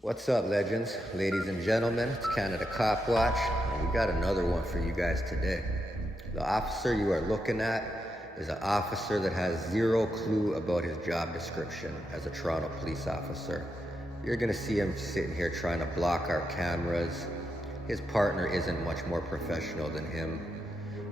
What's up, legends, ladies and gentlemen? It's Canada Cop Watch, and we got another one for you guys today. The officer you are looking at is an officer that has zero clue about his job description as a Toronto police officer. You're gonna see him sitting here trying to block our cameras. His partner isn't much more professional than him.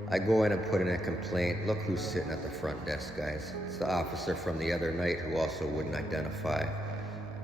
I go in and put in a complaint. Look who's sitting at the front desk, guys. It's the officer from the other night who also wouldn't identify.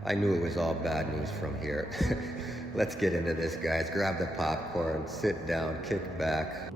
I knew it was all bad news from here. Let's get into this, guys. Grab the popcorn, sit down, kick back.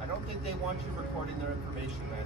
I don't think they want you recording their information, man.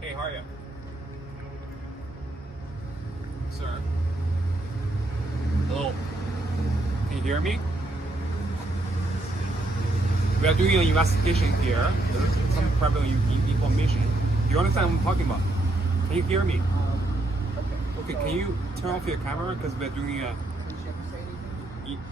Hey, how are you? Sir? Hello? Can you hear me? We are doing an investigation here. There's some private information. Do you understand what I'm talking about? Can you hear me? Okay, can you turn off your camera? Because we're doing a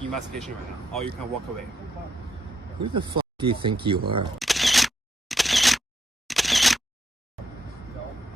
investigation right now. Or you can walk away. Who the fuck do you think you are?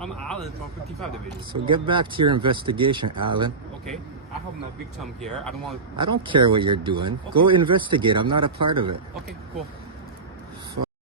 I'm Alan from 55 Division. So get back to your investigation, Alan. Okay, I have no victim here. I don't care what you're doing. Okay. Go investigate. I'm not a part of it. Okay, cool.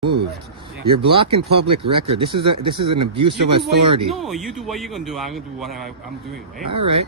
Moved. Yeah. You're blocking public record. This is an abuse of authority. No, you do what you're gonna do. I'm gonna do what I'm doing, right? All right,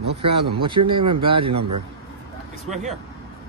no problem. What's your name and badge number? It's right here.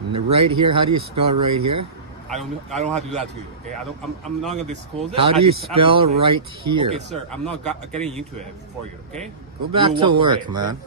Right here. How do you spell right here? I don't have to do that to you, okay? I'm not gonna disclose it. How do you spell right here? Okay, sir, I'm not getting into it for you, okay? Go back to work, man.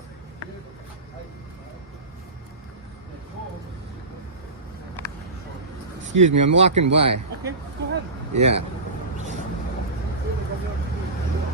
Excuse me, I'm walking by. Okay, go ahead. Yeah.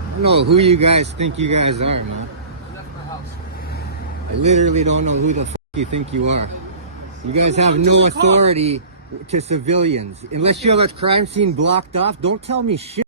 I don't know who you guys think you guys are, man. I literally don't know who the fuck you think you are. You guys have no authority to civilians. Unless you have a crime scene blocked off, don't tell me shit.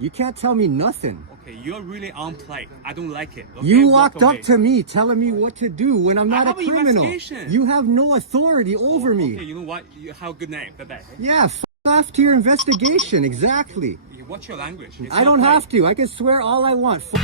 You can't tell me nothing. Okay, you're really on play. I don't like it. Okay? You walked up to me telling me what to do when I'm not a criminal. You have no authority over me. Okay, you know what? You have a good name. Bye-bye. Yeah, f off to your investigation. Exactly. What's your language? I don't have to. I can swear all I want. I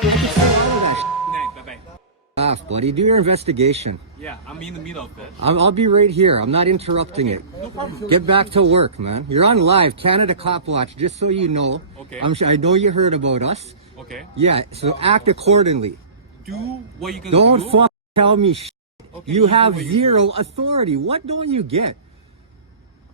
can say all of that shit. Bye-bye. Off, buddy. Do your investigation. Yeah, I'm in the middle of it. I'll be right here. I'm not interrupting it. No problem. Get back to work, man. You're on live, Canada Cop Watch, just so you know. Okay. I know you heard about us. Okay. Yeah, so act accordingly. Do what you can Don't do. fucking tell me shit. Okay, You have do what zero authority. What don't you get?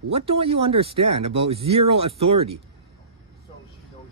What don't you understand about zero authority?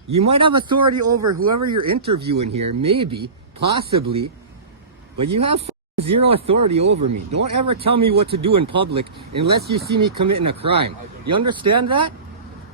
You might have authority over whoever you're interviewing here, maybe, possibly, but you have zero authority over me. Don't ever tell me what to do in public unless you see me committing a crime. You understand that?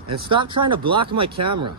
And stop trying to block my camera.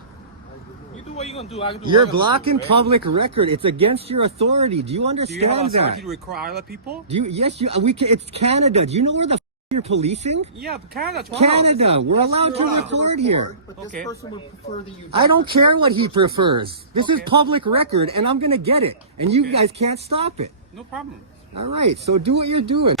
You do what you're gonna do. I can do You're what I'm gonna blocking do, right? public record. It's against your authority. Do you Do you have understand authority that? to record other people? Do you? Yes, you. We can. It's Canada. Do you know where the you're policing? Yeah, but Canada, Toronto. Canada. We're allowed to record here. But this Okay. person would prefer that you. I don't care what he prefers. This is Okay. public record, and I'm gonna get it, and you Okay. guys can't stop it. No problem. All right. So do what you're doing.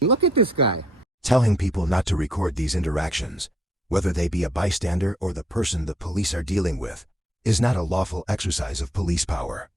Look at this guy. Telling people not to record these interactions, whether they be a bystander or the person the police are dealing with, is not a lawful exercise of police power.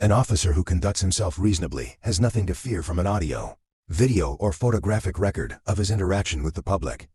An officer who conducts himself reasonably has nothing to fear from an audio, video, or photographic record of his interaction with the public.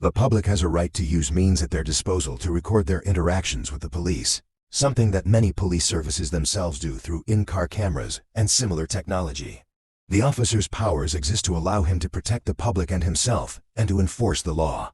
The public has a right to use means at their disposal to record their interactions with the police, something that many police services themselves do through in-car cameras and similar technology. The officer's powers exist to allow him to protect the public and himself, and to enforce the law.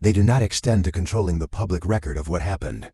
They do not extend to controlling the public record of what happened.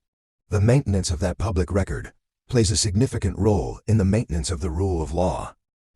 The maintenance of that public record plays a significant role in the maintenance of the rule of law.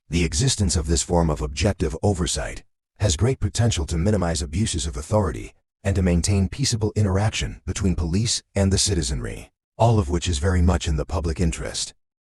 The existence of this form of objective oversight has great potential to minimize abuses of authority and to maintain peaceable interaction between police and the citizenry, all of which is very much in the public interest.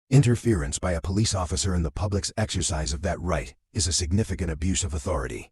Interference by a police officer in the public's exercise of that right is a significant abuse of authority.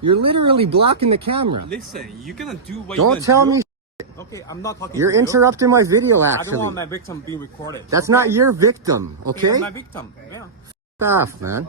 You're literally blocking the camera. Listen, you're gonna do what Don't you're tell gonna me. do. Okay, I'm not talking You're to you. interrupting my video. I don't want Actually, my victim being recorded. that's not your victim. Okay, Okay. my victim. Yeah. Off, man.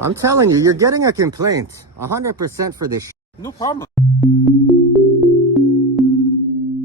I'm telling you, you're getting a complaint. 100% for this. No problem.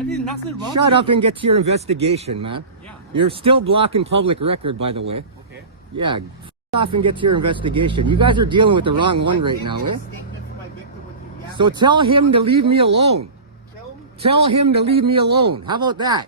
I did nothing wrong. Shut up and get to your investigation, man. Yeah. You're still blocking public record, by the way. Okay. Yeah, off and get to your investigation. You guys are dealing with the wrong one right now, eh? So tell him to leave me alone. Tell him to leave me alone. How about that?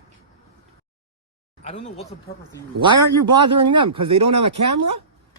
I don't know what's the purpose of you. Why aren't you bothering them? Because they don't have a camera?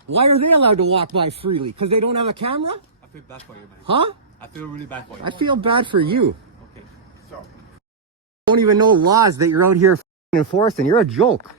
Why are they allowed to walk by freely? Because they don't have a camera? I feel bad for you, man. Huh? I feel really bad for you. I feel bad for you. Okay. So, You don't even know laws that you're out here enforcing. You're a joke.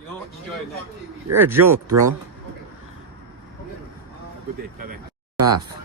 You know, enjoy your night. You're a joke, bro. Good day. Bye-bye. Off.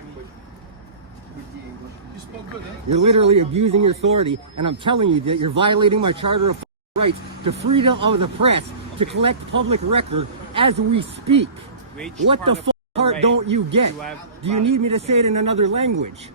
you spoke good, eh? You're literally abusing your authority, and I'm telling you that you're violating my Charter of Rights to freedom of the press to collect public record as we speak. Which What the part right don't you get? you have Do you need me to say it in another language?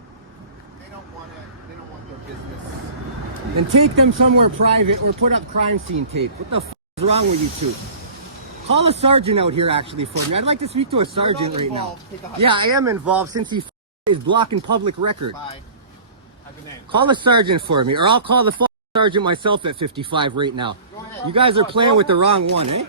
They don't want their business. Then take them somewhere private or put up crime scene tape. What the is wrong with you two? Call a sergeant out here actually for me. I'd like to speak to a sergeant right now. Yeah, I am involved since he is blocking public record. Bye. Have a name. Call a sergeant for me, or I'll call the sergeant myself at 55 right now. You guys are playing with the wrong one, eh?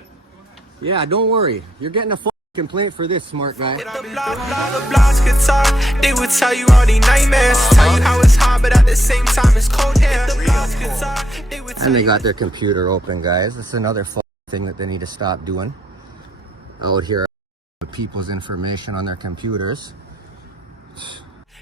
Yeah, don't worry. You're getting a complaint for this, smart guy. If the blogs could talk, they would tell you all these nightmares. Tell you how it's hot, but at the same time it's cold here. If the blogs could talk, they would tell And they got their computer open, guys. That's another thing that they need to stop doing. Out here, people's information on their computers.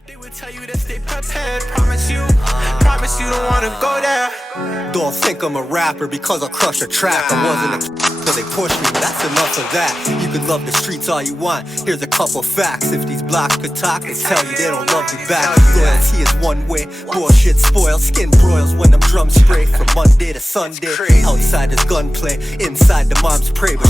They would tell you to stay prepared. Promise you don't wanna go there. Don't think I'm a rapper because I crush a track. I wasn't a so they pushed me, but that's enough of that. You can love the streets all you want. Here's a couple facts. If these blocks could talk, they tell you they don't love you back. Loyalty is one way, bullshit spoiled. Skin broils when them drums spray. From Monday to Sunday, outside is gunplay, inside the moms pray. But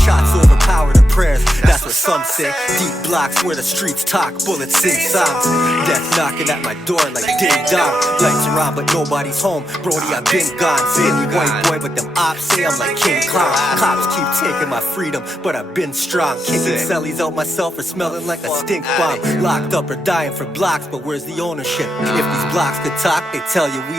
shots overpower the prayers, that's what some say. Deep blocks where the streets talk, bullets sing songs. Death knocking at my door like ding dong. Lights around but nobody's home, Brody I've been gone. Silly white boy but them ops say I'm like King Clown. Cops keep taking my freedom, but I've been strong. Kicking cellies out myself or smelling like a stink bomb. Locked up or dying for blocks, but where's the ownership? If these blocks could talk, they tell you we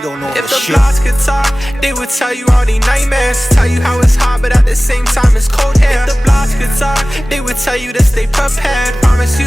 don't own If the the shit. blogs could talk, they would tell you all these nightmares. Tell you how it's hot, but at the same time it's cold here. If the blogs could talk, they would tell you to stay prepared. Promise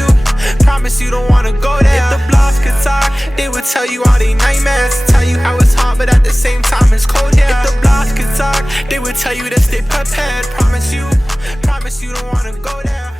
you don't wanna go there. If the blogs could talk, they would tell you all these nightmares. Tell you how it's hot, but at the same time it's cold here. If the blogs could talk, they would tell you to stay prepared. Promise you don't wanna go there.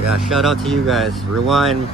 Yeah, shout out to you guys. Rewind.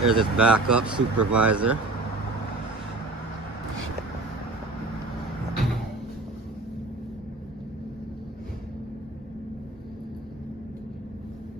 There's this backup supervisor.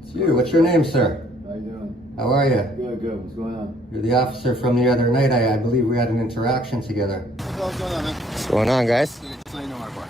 It's you. What's your name, sir? How you doing? How are you? Good, good. What's going on? You're the officer from the other night. I believe we had an interaction together. What's going on, man? What's going on, guys? Just so you know our bar.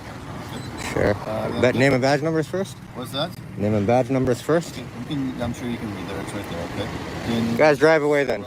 Sure. Name and badge numbers first? What's that? Name and badge numbers first? I'm sure you can read there. It's right there, okay? You guys drive away then.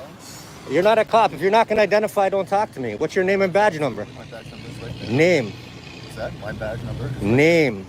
You're not a cop. If you're not going to identify, don't talk to me. What's your name and badge number? My badge number is right there. Name. What's that? My badge number? Name.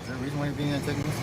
Is there a reason why you're being antagonist?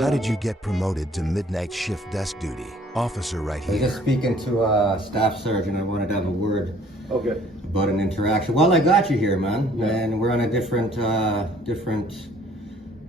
How did you get promoted to midnight shift desk duty? Officer right I was just here. speaking to a staff sergeant. I wanted to have a word Okay. about an interaction. Well, I got you here, man. And we're on a different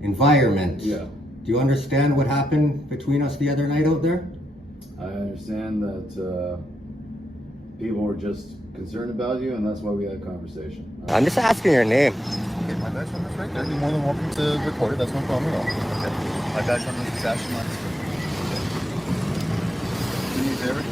environment. Yeah. Do you understand what happened between us the other night out there? I understand that people were just concerned about you, and that's why we had a conversation. I'm just asking your name. Okay, my badge number's right there. You're more than welcome to record it. That's no problem at all. Okay. My badge number is actually on the screen. Do me a favor.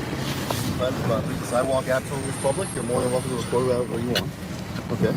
But the sidewalk absolutely is public. You're more than welcome to record whatever you want. Okay.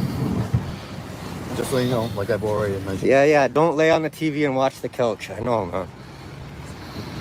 Just so you know, like I've already mentioned. Yeah. Don't lay on the TV and watch the couch. I know, man.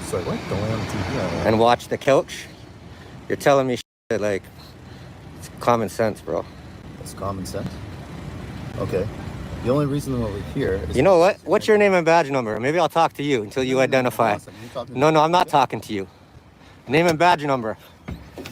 Sorry, what? Don't lay on the TV. And watch the couch? You're telling me shit like it's common sense, bro. That's common sense. Okay. The only reason that we're here is... You know what? What's your name and badge number? Maybe I'll talk to you until you identify. No, I'm not talking to you. Name and badge number.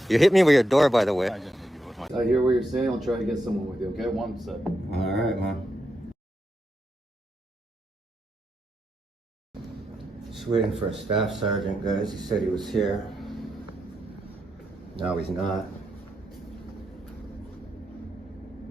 You hit me with your door, by the way. I hear what you're saying. I'll try to get someone with you, okay? One sec. All right, man. Just waiting for a staff sergeant, guys. He said he was here. Now he's not.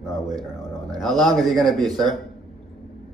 Not waiting around all night. How long is he gonna be, sir?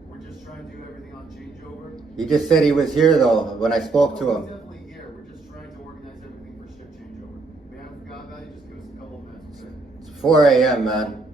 We're just trying to do everything on changeover. He just said he was here though, when I spoke to him. He's definitely here. We're just trying to organize everything for shift changeover. If we haven't forgotten about you, just give us a couple of minutes, okay? It's 4 a.m., man.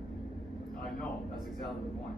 I know, that's exactly the point.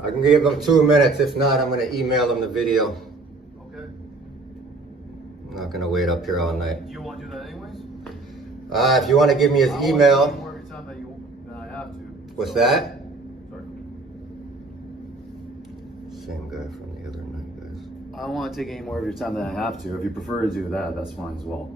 I can give him 2 minutes. If not, I'm gonna email him the video. Okay. I'm not gonna wait up here all night. Do you want to do that anyways? If you want to give me his I email. want to more every time that I have to. What's that? Sorry. Same guy from the other night, guys. I don't want to take any more of your time than I have to. If you prefer to do that, that's fine as well.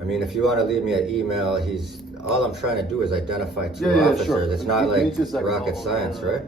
I mean, if you want to leave me an email, all I'm trying to do is identify two Yeah, officers. sure. It's not Give me like 2 seconds. rocket I'll- science, right?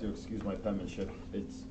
To excuse my penmanship, it's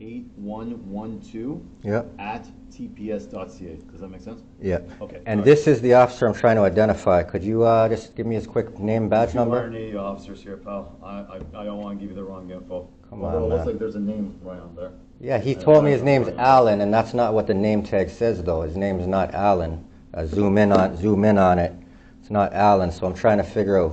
8112 Yep. at tps.ca. Does that make sense? Yeah. Okay. And this is the officer I'm trying to identify. Could you just give me his quick name, badge Two number? RNA officers here, pal. I don't want to give you the wrong info. Come Although on, it looks man. like there's a name right on there. Yeah, he told me his name's Alan, and that's not what the name tag says, though. His name's not Alan. Zoom in on it. It's not Alan, so I'm trying to figure out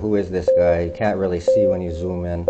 who is this guy. You can't really see when you zoom in.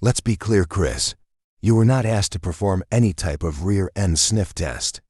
Let's be clear, Chris. You were not asked to perform any type of rear end sniff test.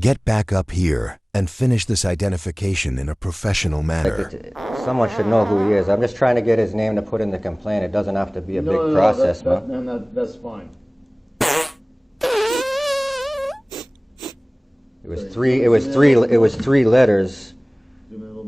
Get back up here and finish this identification in a professional manner. Someone should know who he is. I'm just trying to get his name to put in the complaint. It doesn't have to be a big process, man. That's fine. It was three letters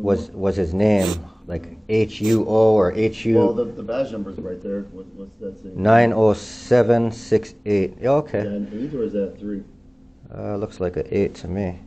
was his name, like HUO or HU. Well, the badge number's right there. What's that saying? 90768. Yeah, okay. Is that an 8 or is that 3? Looks like an 8 to me.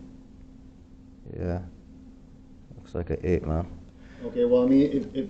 Yeah. Looks like an 8, man. Okay, well, I mean,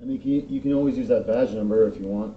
if you can always use that badge number if you want.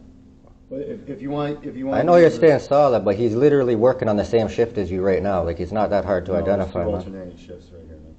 But if you want, I know you're staying solid, but he's literally working on the same shift as you right now. Like, it's not that hard to identify, man. man. Alternating shifts right here, man.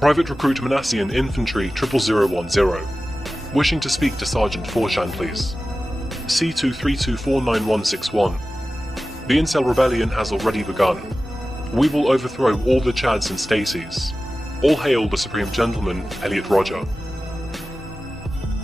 Private Recruit Manassian Infantry 00010. Wishing to speak to Sergeant Forshan, please. C232496161. The Incel Rebellion has already begun. We will overthrow all the Chads and Stacys. All hail the Supreme Gentleman, Elliot Roger.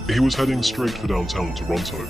He was heading straight for downtown Toronto.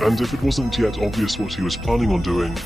And if it wasn't yet obvious what he was planning on doing,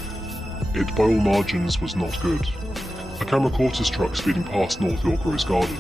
it by all margins was not good. A camera caught his truck speeding past North York Rose Garden.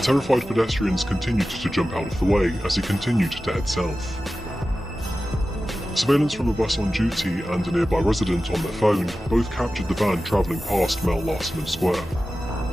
Terrified pedestrians continued to jump out of the way as he continued to head south. Surveillance from a bus on duty and a nearby resident on their phone both captured the van travelling past Mount Lastman Square.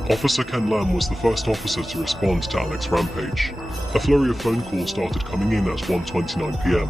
Officer Ken Lam was the first officer to respond to Alec's rampage. A flurry of phone calls started coming in at 1:29 PM,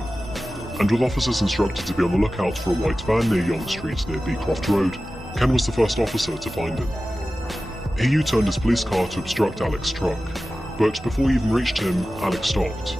and with officers instructed to be on the lookout for a white van near Yonge Street near Beecroft Road, Ken was the first officer to find him. He U-turned his police car to obstruct Alec's truck, but before he even reached him, Alec stopped.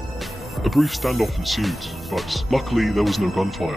A brief standoff ensued, but luckily there was no gunfire.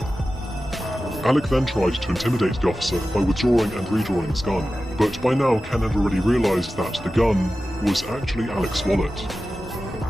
Alec then tried to intimidate the officer by withdrawing and redrawing his gun, but by now Ken had already realised that the gun was actually Alec's wallet.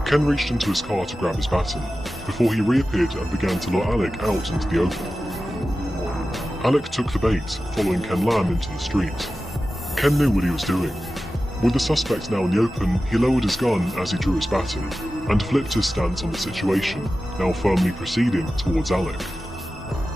Ken reached into his car to grab his baton, before he reappeared and began to lure Alec out into the open. Alec took the bait, following Ken Lam into the street. Ken knew what he was doing. With the suspect now in the open, he lowered his gun as he drew his baton, and flipped his stance on the situation, now firmly proceeding towards Alec.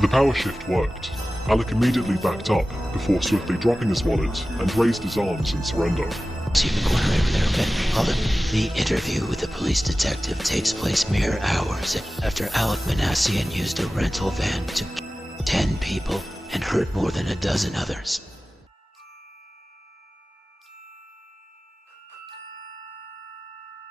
The power shift worked. Alec immediately backed up, before swiftly dropping his wallet and raised his arms in surrender. See the corner over there, okay? Hold it. The interview with the police detective takes place mere hours after Alec Manassian used a rental van to kill 10 people and hurt more than a dozen others.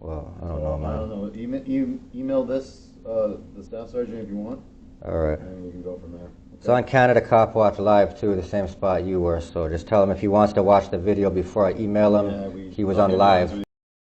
Well, I don't know, I man. don't know. Email this, the staff sergeant if you want, Alright. and we can go from there. It's on Canada Cop Watch Live too, the same spot you were, so just tell him if he wants to watch the video before I email him, he was on live.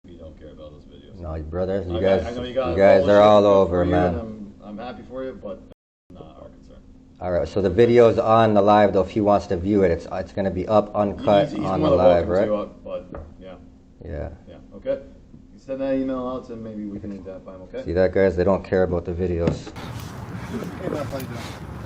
We don't care about those videos. No, brother, you I know guys are all over, man. I'm happy for you, but not our concern. Alright, so the video's on the live though, if he wants to view it, it's going to be up, uncut, He's on more the than live, welcome right? to, but yeah, Yeah. okay. You send that email out and maybe we can identify him, okay? See that, guys? They don't care about the videos. Hey, Beth, how you doing?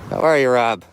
How are you, Rob?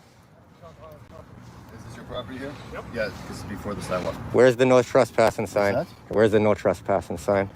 Is this your property here? Yep. Yeah, this is before the sidewalk. Where's the no trespassing sign? that? Where's the no trespassing sign?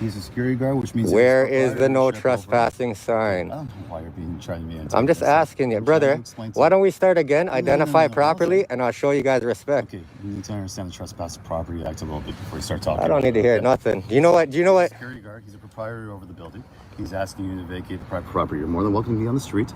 He's a security guard, which means... Where is the no trespassing sign? I don't know why you're trying to be... I'm just asking you, brother. Why don't we start again, identify properly, and I'll show you guys respect. Okay, you need to understand the trespass property act a little bit before you start talking. I don't need to hear nothing. You know what? Do you know what? Security guard, he's a proprietor over the building. He's asking you to vacate the private property. You're more than welcome to be on the street.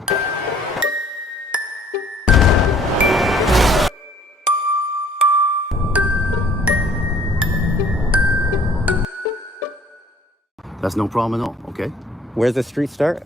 That's no problem at all, okay? Where's the street start?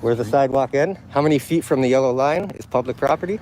Where's the sidewalk end? How many feet from the yellow line is public property?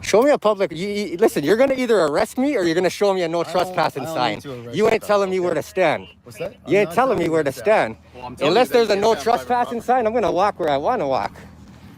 Show me a public... listen, you're going to either arrest me or you're going to show me a no trespassing sign. You ain't telling me where to stand. What's that? You ain't telling me where to stand. Unless there's a no trespassing sign, I'm going to walk where I want to walk.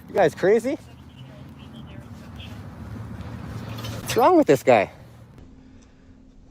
You guys crazy? What's wrong with this guy?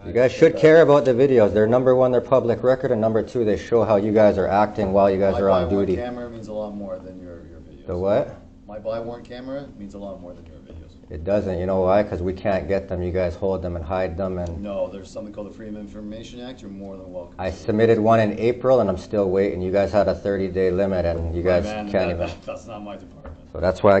You guys should care about the videos. They're number one, they're public record, and number two, they show how you guys are acting while you guys are on duty. My camera means a lot more than your videos. The what? My body-worn camera means a lot more than your videos. It doesn't. You know why? Because we can't get them. You guys hold them and hide them. And No, there's something called the Freedom of Information Act. You're more than welcome. I submitted one in April, and I'm still waiting. You guys had a 30-day limit, and you guys Man, can't even. That's not my department. So that's why I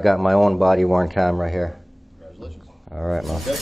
got my own body-worn camera here. Congratulations. All right, man. Okay.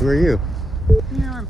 Who are you?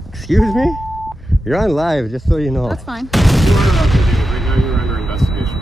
Excuse me? You're on live, just so you know. That's fine. You are on video. Right now you're under investigation.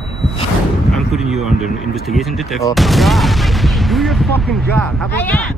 I'm putting you under investigation, detective. Oh, God. Do your fucking job. How about that?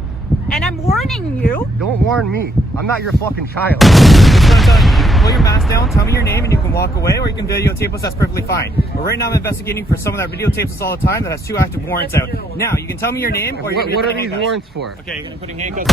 And I'm warning you. Don't warn me. I'm not your fucking child. Pull your mask down, tell me your name, and you can walk away, or you can videotape us. That's perfectly fine. But right now I'm investigating for someone that videotapes us all the time that has 2 active warrants out. Now, you can tell me your name, or you're What are these warrants for? Okay, you're going to put in handcuffs.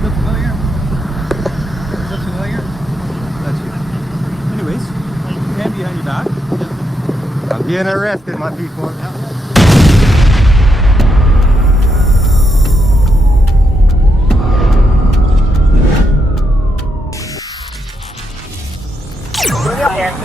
Look familiar? Look familiar? That's you. Anyways, hand behind your back. I'm being arrested, my people.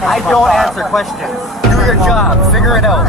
I don't answer questions. Do your job. Figure it out.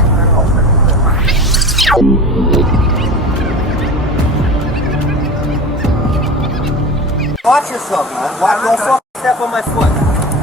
Watch yourself, man. Don't fucking step on my foot.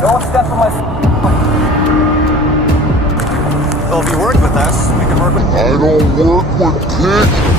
Don't step on my foot. So if you work with us, we can work with... I don't work with kids.